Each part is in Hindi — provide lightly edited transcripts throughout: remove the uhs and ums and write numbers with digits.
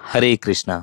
हरे कृष्णा।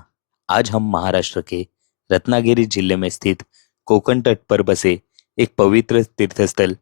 आज हम महाराष्ट्र के रत्नागिरी जिले में स्थित कोकण तट पर बसे एक पवित्र तीर्थस्थल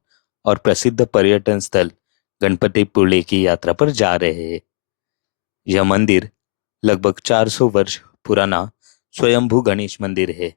और प्रसिद्ध पर्यटन स्थल गणपतिपुले की यात्रा पर जा रहे हैं। यह मंदिर लगभग 400 वर्ष पुराना स्वयंभू गणेश मंदिर है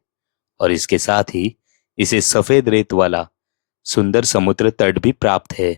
और इसके साथ ही इसे सफेद रेत वाला सुंदर समुद्र तट भी प्राप्त है।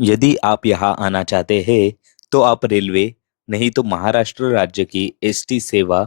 यदि आप यहाँ आना चाहते हैं तो आप रेलवे, नहीं तो महाराष्ट्र राज्य की एसटी सेवा,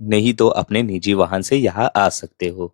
नहीं तो अपने निजी वाहन से यहाँ आ सकते हो।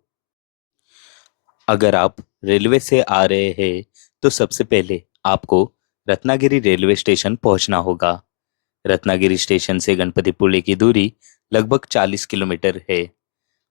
अगर आप रेलवे से आ रहे हैं तो सबसे पहले आपको रत्नागिरी रेलवे स्टेशन पहुंचना होगा। रत्नागिरी स्टेशन से गणपतिपुले की दूरी लगभग 40 किलोमीटर है।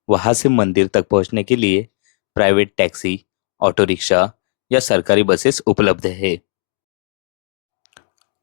वहां से मंदिर तक पहुंचने के लिए प्राइवेट टैक्सी, ऑटो रिक्शा या सरकारी बसेस उपलब्ध है।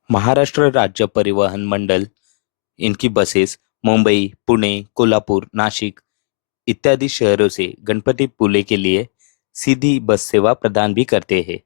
महाराष्ट्र राज्य परिवहन मंडल इनकी बसेस मुंबई, पुणे, कोल्हापुर, नासिक इत्यादि शहरों से गणपतिपुले के लिए सीधी बस सेवा प्रदान भी करते हैं।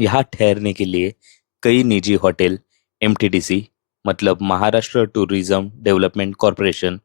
यहाँ ठहरने के लिए कई निजी होटल, एमटीडीसी मतलब महाराष्ट्र टूरिज्म डेवलपमेंट कॉरपोरेशन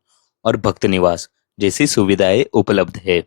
और भक्त निवास जैसी सुविधाएं उपलब्ध है।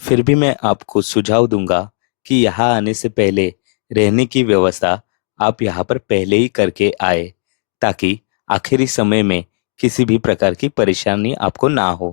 फिर भी मैं आपको सुझाव दूंगा कि यहाँ आने से पहले रहने की व्यवस्था आप यहाँ पर पहले ही करके आए, ताकि आखिरी समय में किसी भी प्रकार की परेशानी आपको ना हो।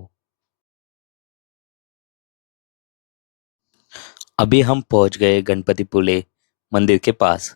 अभी हम पहुंच गए गणपतिपुले मंदिर के पास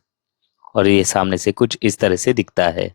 और ये सामने से कुछ इस तरह से दिखता है।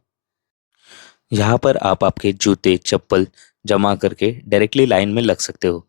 यहाँ पर आप आपके जूते चप्पल जमा करके डायरेक्टली लाइन में लग सकते हो।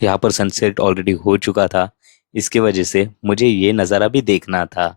यहाँ पर सनसेट ऑलरेडी हो चुका था, इसके वजह से मुझे ये नज़ारा भी देखना था।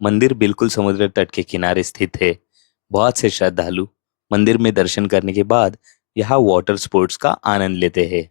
मंदिर बिल्कुल समुद्र तट के किनारे स्थित है। बहुत से श्रद्धालु मंदिर में दर्शन करने के बाद यहाँ वाटर स्पोर्ट्स का आनंद लेते हैं।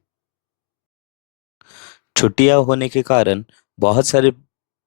छुट्टियां होने के कारण बहुत सारे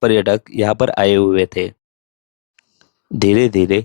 पर्यटक यहाँ पर आए हुए थे। धीरे धीरे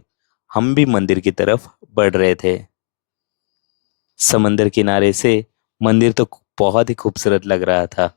हम भी मंदिर की तरफ बढ़ रहे थे। समंदर किनारे से मंदिर तो बहुत ही खूबसूरत लग रहा था।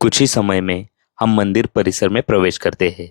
कुछ ही समय में हम मंदिर परिसर में प्रवेश करते हैं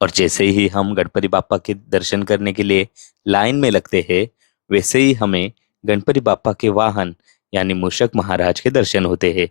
और जैसे ही हम गणपति बापा के दर्शन करने के लिए लाइन में लगते हैं, वैसे ही हमें गणपति बापा के वाहन यानी मूषक महाराज के दर्शन होते हैं।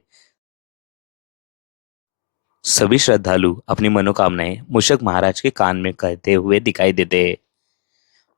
सभी श्रद्धालु अपनी मनोकामनाएं मूषक महाराज के कान में कहते हुए दिखाई देते हैं।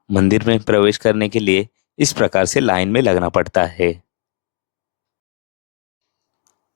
मंदिर में प्रवेश करने के लिए इस प्रकार से लाइन में लगना पड़ता है।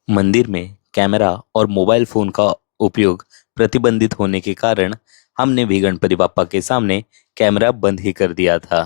मंदिर में कैमरा और मोबाइल फोन का उपयोग प्रतिबंधित होने के कारण हमने भी गणपति बापा के सामने कैमरा बंद ही कर दिया था।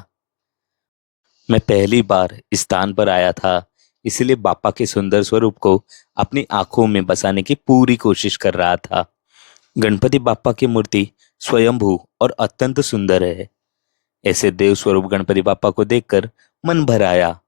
मैं पहली बार इस स्थान पर आया था, इसलिए बापा के सुंदर स्वरूप को अपनी आंखों में बसाने की पूरी कोशिश कर रहा था। गणपति बापा की मूर्ति स्वयंभू और अत्यंत सुंदर है। ऐसे देव स्वरूप गणपति बापा को देखकर मन भर आया,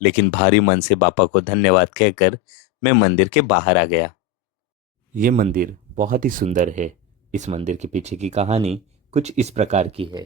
लेकिन भारी मन से बापा को धन्यवाद कहकर मैं मंदिर के बाहर आ गया। ये मंदिर बहुत ही सुंदर है। इस मंदिर के पीछे की कहानी कुछ इस प्रकार की है।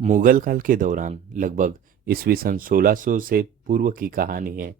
मुगल काल के दौरान लगभग ईस्वी सन 1600 से पूर्व की कहानी है।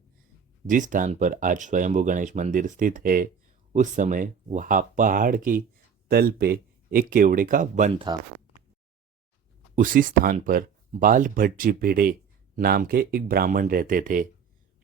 जिस स्थान पर आज स्वयंभू गणेश मंदिर स्थित है, उस समय वहां पहाड़ की तल पे एक केवड़े का वन था। उसी स्थान पर बाल भट्टजी भिड़े नाम के एक ब्राह्मण रहते थे।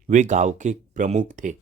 वे गांव के प्रमुख थे।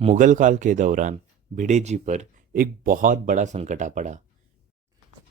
मुगल काल के दौरान भिड़े जी पर एक बहुत बड़ा संकट आ पड़ा।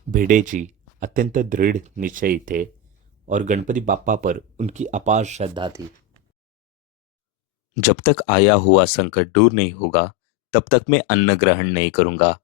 भिड़े जी अत्यंत दृढ़ निश्चयी थे और गणपति बापा पर उनकी अपार श्रद्धा थी। जब तक आया हुआ संकट दूर नहीं होगा, तब तक मैं अन्न ग्रहण नहीं करूंगा,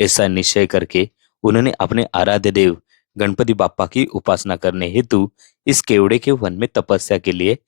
ऐसा निश्चय करके उन्होंने अपने आराध्य देव गणपति बापा की उपासना करने हेतु इस केवड़े के वन में तपस्या के लिए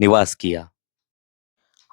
निवास किया।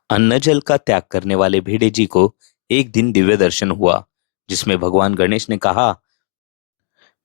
अन्न जल का त्याग करने वाले भिड़े जी को एक दिन दिव्य दर्शन हुआ, जिसमें भगवान गणेश ने कहा,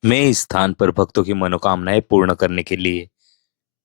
मैं इस स्थान पर भक्तों की मनोकामनाएं पूर्ण करने के लिए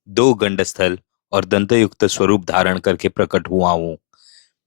दो गंडस्थल और दंतयुक्त स्वरूप धारण करके प्रकट हुआ हूं।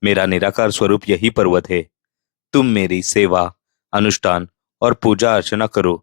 मेरा निराकार स्वरूप यही पर्वत है। तुम मेरी सेवा, अनुष्ठान और पूजा अर्चना करो,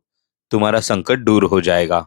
तुम्हारा संकट दूर हो जाएगा।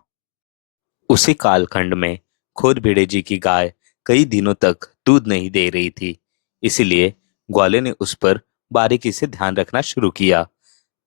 उसी कालखंड में खुद भिड़े जी की गाय कई दिनों तक दूध नहीं दे रही थी, इसीलिए ग्वाले ने उस पर बारीकी से ध्यान रखना शुरू किया।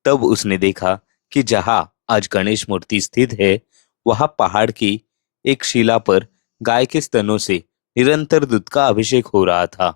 तब उसने देखा कि जहां आज गणेश मूर्ति स्थित है, वहां पहाड़ की एक शिला पर गाय के स्तनों से निरंतर दूध का अभिषेक हो रहा था।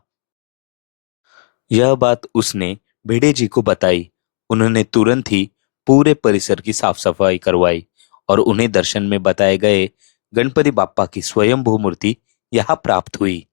यह बात उसने भिड़े जी को बताई। उन्होंने तुरंत ही पूरे परिसर की साफ सफाई करवाई और उन्हें दर्शन में बताए गए गणपति बाप्पा की स्वयंभू मूर्ति यहाँ प्राप्त हुई।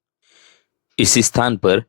इस स्थान पर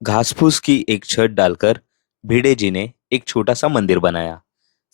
घास फूस की एक छत डालकर भिड़े जी ने एक छोटा सा मंदिर बनाया।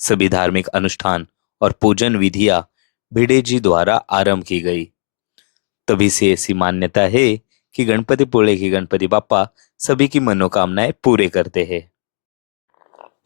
सभी धार्मिक अनुष्ठान और पूजन विधियां भिड़े जी द्वारा आरंभ की गई। तभी से ऐसी मान्यता है कि गणपतिपुळे के गणपति बाप्पा सभी की मनोकामनाएं पूरे करते हैं।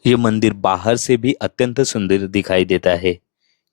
ये मंदिर बाहर से भी अत्यंत सुंदर दिखाई देता है।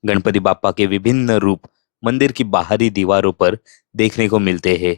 गणपति बाप्पा के विभिन्न रूप मंदिर की बाहरी दीवारों पर देखने को मिलते हैं।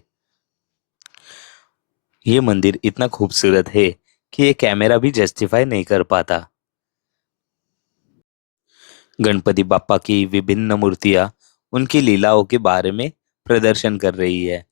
ये मंदिर इतना खूबसूरत है कि ये कैमरा भी जस्टिफाई नहीं कर पाता। गणपति बाप्पा की विभिन्न मूर्तियां उनकी लीलाओं के बारे में प्रदर्शन कर रही है।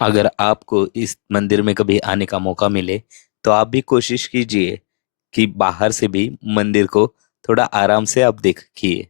अगर आपको इस मंदिर में कभी आने का मौका मिले तो आप भी कोशिश कीजिए कि बाहर से भी मंदिर को थोड़ा आराम से आप देखिए।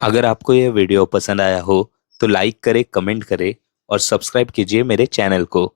अगर आपको यह वीडियो पसंद आया हो तो लाइक करें, कमेंट करें और सब्सक्राइब कीजिए मेरे चैनल को।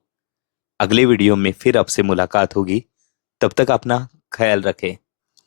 अगले वीडियो में फिर आपसे मुलाकात होगी। तब तक अपना ख्याल रखें।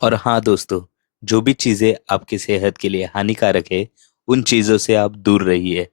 और हाँ दोस्तों, जो भी चीज़ें आपकी सेहत के लिए हानिकारक है उन चीज़ों से आप दूर रहिए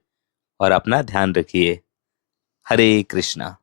और अपना ध्यान रखिए। हरे कृष्णा।